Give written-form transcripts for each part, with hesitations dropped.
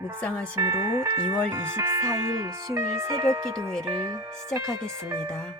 묵상하심으로 2월 24일 수요일 새벽 기도회를 시작하겠습니다.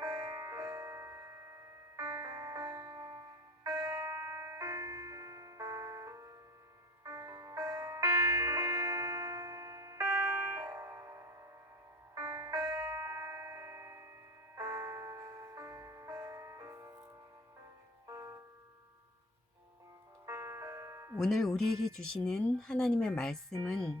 오늘 우리에게 주시는 하나님의 말씀은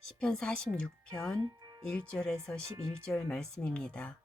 시편 46편 1절에서 11절 말씀입니다.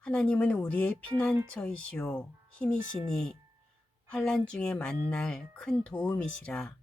하나님은 우리의 피난처이시오 힘이시니 환난 중에 만날 큰 도움이시라.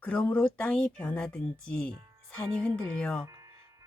그러므로 땅이 변하든지 산이 흔들려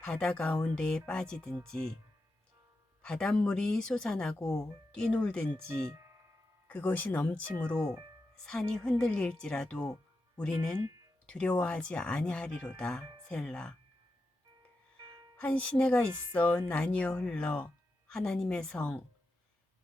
바다 가운데에 빠지든지 바닷물이 솟아나고 뛰놀든지 그것이 넘침으로 산이 흔들릴지라도 우리는 두려워하지 아니하리로다. 셀라. 한 시내가 있어 나뉘어 흘러 하나님의 성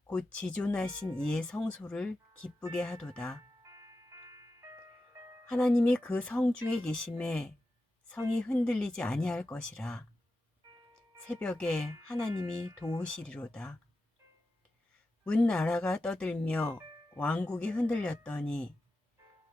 곧 지존하신 이의 성소를 기쁘게 하도다. 하나님이 그 성 중에 계심에 성이 흔들리지 아니할 것이라. 새벽에 하나님이 도우시리로다. 문 나라가 떠들며 왕국이 흔들렸더니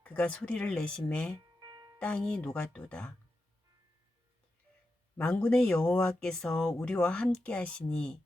그가 소리를 내심에 땅이 녹았도다. 만군의 여호와께서 우리와 함께 하시니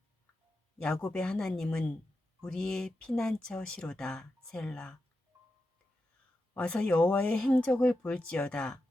야곱의 하나님은 우리의 피난처시로다. 셀라. 와서 여호와의 행적을 볼지어다.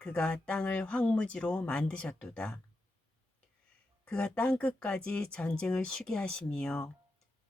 그가 땅을 황무지로 만드셨도다. 그가 땅끝까지 전쟁을 쉬게 하시며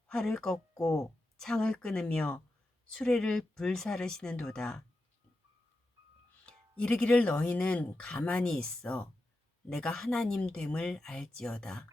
활을 꺾고 창을 끊으며 수레를 불사르시는도다. 이르기를 너희는 가만히 있어 내가 하나님 됨을 알지어다.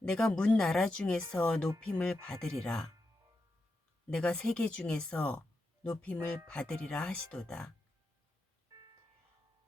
내가 문 나라 중에서 높임을 받으리라. 내가 세계 중에서 높임을 받으리라 하시도다.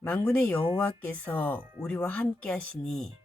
만군의 여호와께서 우리와 함께 하시니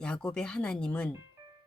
야곱의 하나님은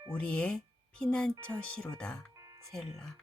우리의 피난처시로다. 셀라.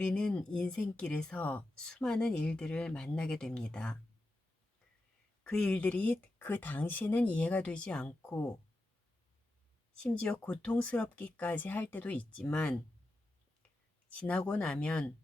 우리는 인생길에서 수많은 일들을 만나게 됩니다. 그 일들이 그 당시는 이해가 되지 않고 심지어 고통스럽기까지 할 때도 있지만 지나고 나면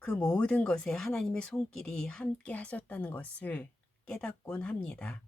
그 모든 것에 하나님의 손길이 함께 하셨다는 것을 깨닫곤 합니다.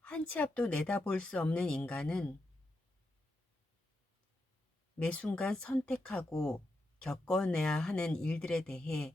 한 치 앞도 내다볼 수 없는 인간은 매 순간 선택하고 겪어내야 하는 일들에 대해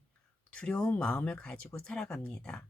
두려운 마음을 가지고 살아갑니다.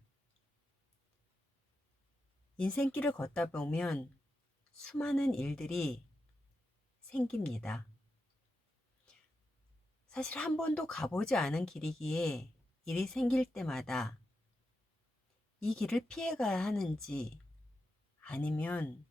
인생길을 걷다 보면 수많은 일들이 생깁니다. 사실 한 번도 가보지 않은 길이기에 일이 생길 때마다 이 길을 피해가야 하는지 아니면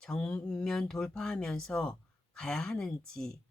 정면 돌파하면서 가야 하는지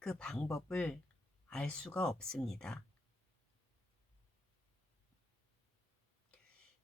그 방법을 알 수가 없습니다.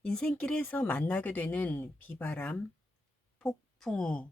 인생길에서 만나게 되는 비바람, 폭풍우,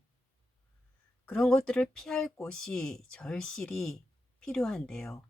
그런 것들을 피할 곳이 절실히 필요한데요.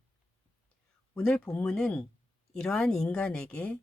오늘 본문은 이러한 인간에게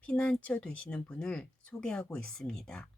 피난처 되시는 분을 소개하고 있습니다.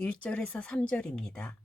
1절에서 3절입니다.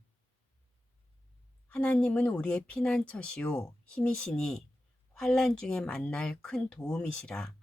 하나님은 우리의 피난처시요 힘이시니 환난 중에 만날 큰 도움이시라.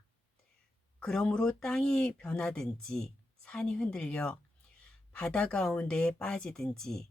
그러므로 땅이 변하든지 산이 흔들려 바다 가운데에 빠지든지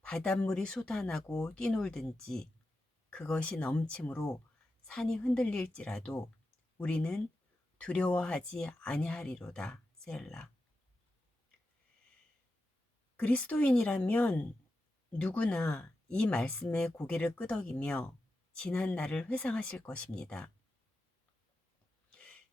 바닷물이 솟아나고 뛰놀든지 그것이 넘침으로 산이 흔들릴지라도 우리는 두려워하지 아니하리로다. 셀라. 그리스도인이라면 누구나 이 말씀에 고개를 끄덕이며 지난 날을 회상하실 것입니다.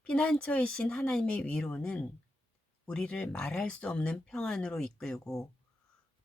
피난처이신 하나님의 위로는 우리를 말할 수 없는 평안으로 이끌고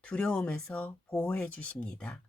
두려움에서 보호해 주십니다.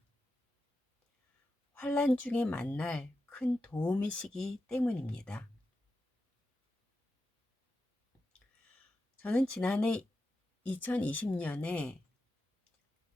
환난 중에 만날 큰 도움이시기 때문입니다. 저는 지난해 2020년에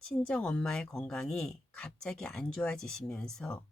친정 엄마의 건강이 갑자기 안 좋아지시면서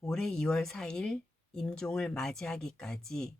올해 2월 4일 임종을 맞이하기까지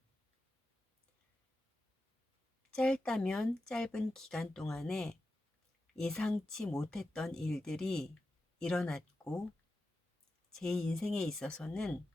짧다면 짧은 기간 동안에 예상치 못했던 일들이 일어났고 제 인생에 있어서는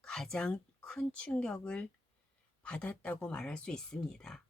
가장 큰 충격을 받았다고 말할 수 있습니다.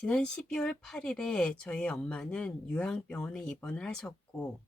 지난 12월 8일에 저희 엄마는 요양병원에 입원을 하셨고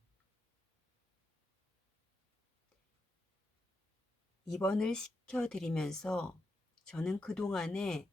입원을 시켜드리면서 저는 그동안에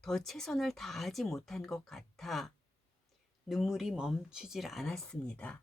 더 최선을 다하지 못한 것 같아 눈물이 멈추질 않았습니다.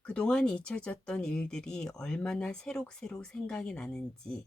그동안 잊혀졌던 일들이 얼마나 새록새록 생각이 나는지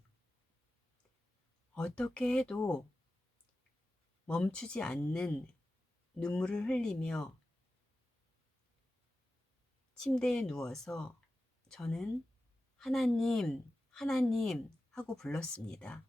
어떻게 해도 멈추지 않는 눈물을 흘리며 침대에 누워서 저는 하나님, 하나님 하고 불렀습니다.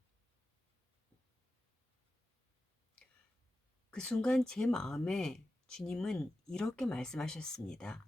그 순간 제 마음에 주님은 이렇게 말씀하셨습니다.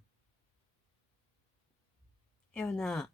혜연아,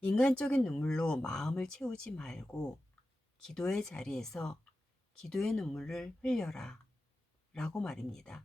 인간적인 눈물로 마음을 채우지 말고 기도의 자리에서 기도의 눈물을 흘려라 라고 말입니다.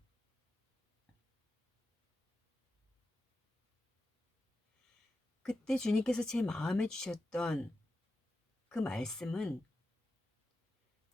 그때 주님께서 제 마음에 주셨던 그 말씀은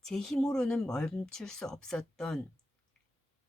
제 힘으로는 멈출 수 없었던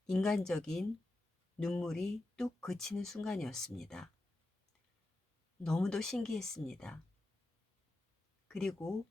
인간적인 눈물이 뚝 그치는 순간이었습니다. 너무도 신기했습니다. 그리고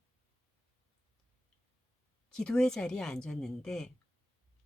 기도의 자리에 앉았는데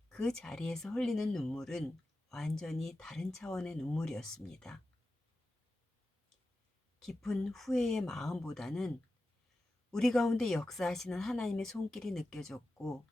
그 자리에서 흘리는 눈물은 완전히 다른 차원의 눈물이었습니다. 깊은 후회의 마음보다는 우리 가운데 역사하시는 하나님의 손길이 느껴졌고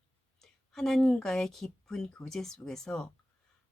하나님과의 깊은 교제 속에서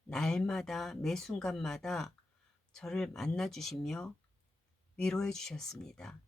날마다 매 순간마다 저를 만나주시며 위로해 주셨습니다.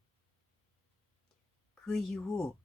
그 이후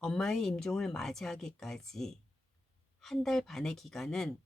엄마의 임종을 맞이하기까지 한 달 반의 기간은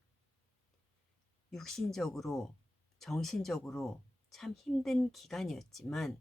육신적으로, 정신적으로 참 힘든 기간이었지만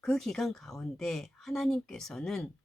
그 기간 가운데 하나님께서는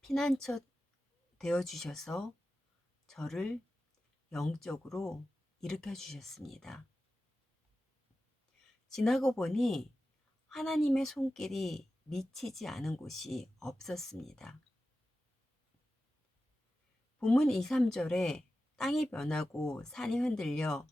피난처 되어 주셔서 저를 영적으로 일으켜 주셨습니다. 지나고 보니 하나님의 손길이 미치지 않은 곳이 없었습니다. 본문 2, 3절에 땅이 변하고 산이 흔들려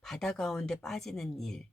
바다 가운데 빠지는 일,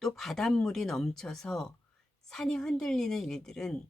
또 바닷물이 넘쳐서 산이 흔들리는 일들은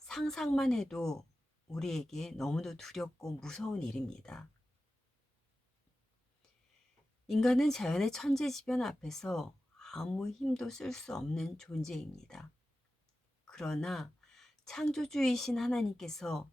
상상만 해도 우리에게 너무도 두렵고 무서운 일입니다. 인간은 자연의 천재지변 앞에서 아무 힘도 쓸 수 없는 존재입니다. 그러나 창조주이신 하나님께서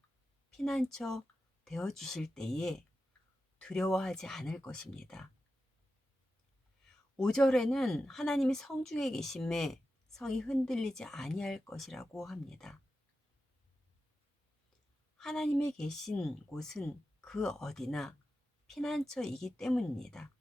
피난처 되어 주실 때에 두려워하지 않을 것입니다. 5절에는 하나님이 성중에 계심에 성이 흔들리지 아니할 것이라고 합니다. 하나님이 계신 곳은 그 어디나 피난처이기 때문입니다.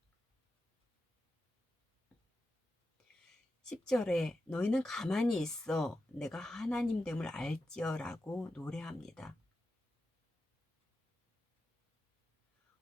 10절에 너희는 가만히 있어 내가 하나님됨을 알지어라고 노래합니다.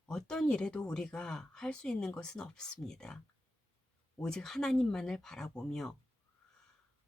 어떤 일에도 우리가 할 수 있는 것은 없습니다. 오직 하나님만을 바라보며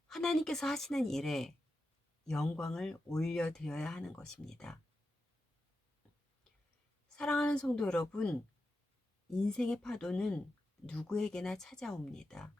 하나님께서 하시는 일에 영광을 올려드려야 하는 것입니다. 사랑하는 성도 여러분, 인생의 파도는 누구에게나 찾아옵니다.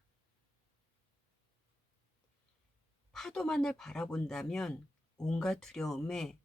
파도만을 바라본다면 온갖 두려움에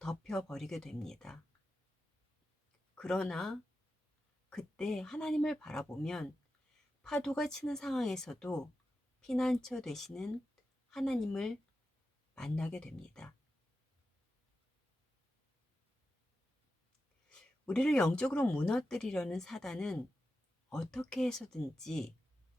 덮여버리게 됩니다. 그러나 그때 하나님을 바라보면 파도가 치는 상황에서도 피난처 되시는 하나님을 만나게 됩니다. 우리를 영적으로 무너뜨리려는 사단은 어떻게 해서든지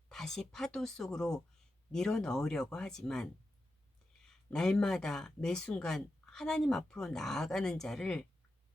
다시 파도 속으로 밀어 넣으려고 하지만 날마다 매 순간 하나님 앞으로 나아가는 자를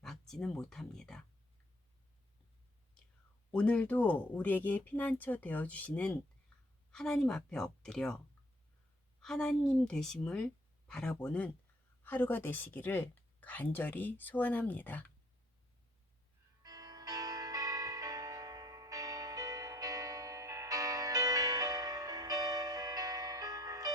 막지는 못합니다. 오늘도 우리에게 피난처 되어주시는 하나님 앞에 엎드려 하나님 되심을 바라보는 하루가 되시기를 간절히 소원합니다.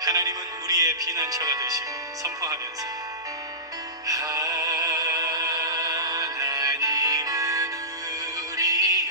하나님은 우리의 피난처가 되시고 선포하면서 하나님은 우리의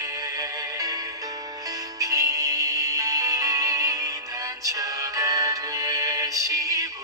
피난처가 되시고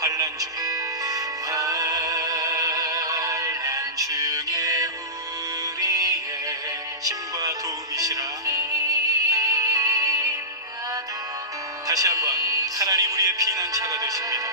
환난 중에 우리의 힘과 도움이시라. 다시 한번 하나님 우리의 피난처가 되십니다.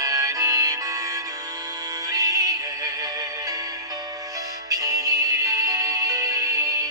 하나님은 우리의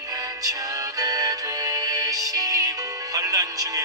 피난처가 되시고 환난 중에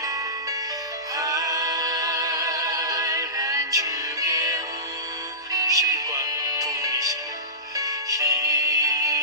우리 힘과 도움이시라.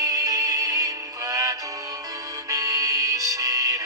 힘과 도움이시라.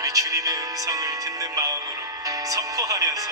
우리 주님의 음성을 듣는 마음으로 선포하면서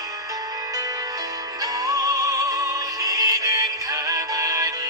너희는 가만히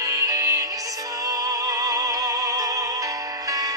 있어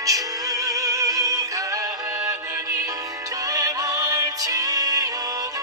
주가 하나님 되말지어다.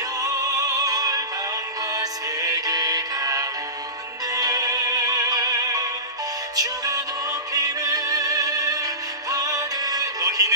열방과 세계 가운데 주가 높임을 받을 너희는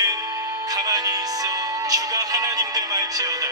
가만히 있어 주가 하나님 되말지어다.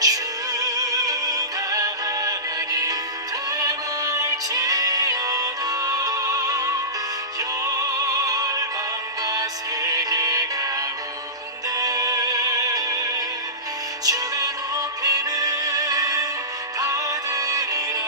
주가 하나님 되말지어다. 열방과 세계 가운데 주가 높임을 받으리라.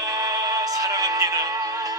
사랑합니다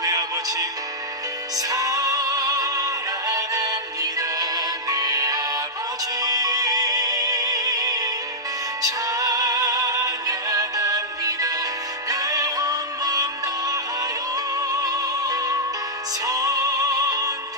내 아버지. 사랑합니다 내 아버지 찬양합니다 내 온 맘 다하여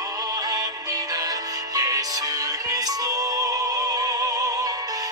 선포합니다 예수 그리스도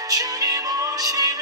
주님 오심을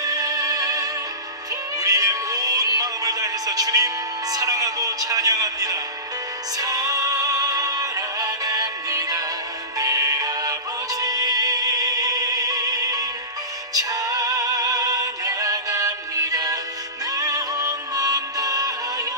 우리의 온 마음을 다해서 주님 사랑하고 찬양합니다 사랑합니다 내 아버지 찬양합니다 내 온 맘 다하여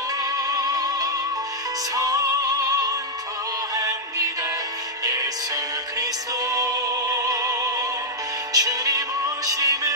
선포합니다 예수 그리스도 주님 오심을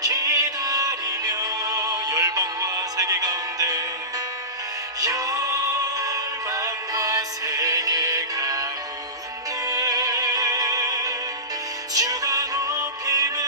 기다리며 열방과 세계 가운데 열방과 세계 가운데 주가 높임을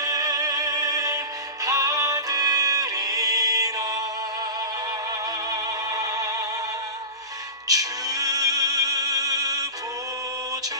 받으리라 주 보좌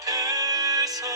앞에서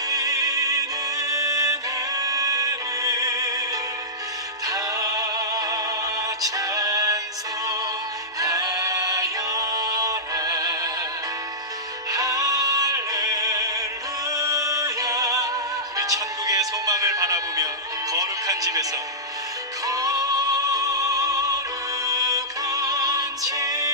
택하시는 은혜를 다 찬송하여라 할렐루야 우리 천국의 소망을 바라보며 거룩한 집에서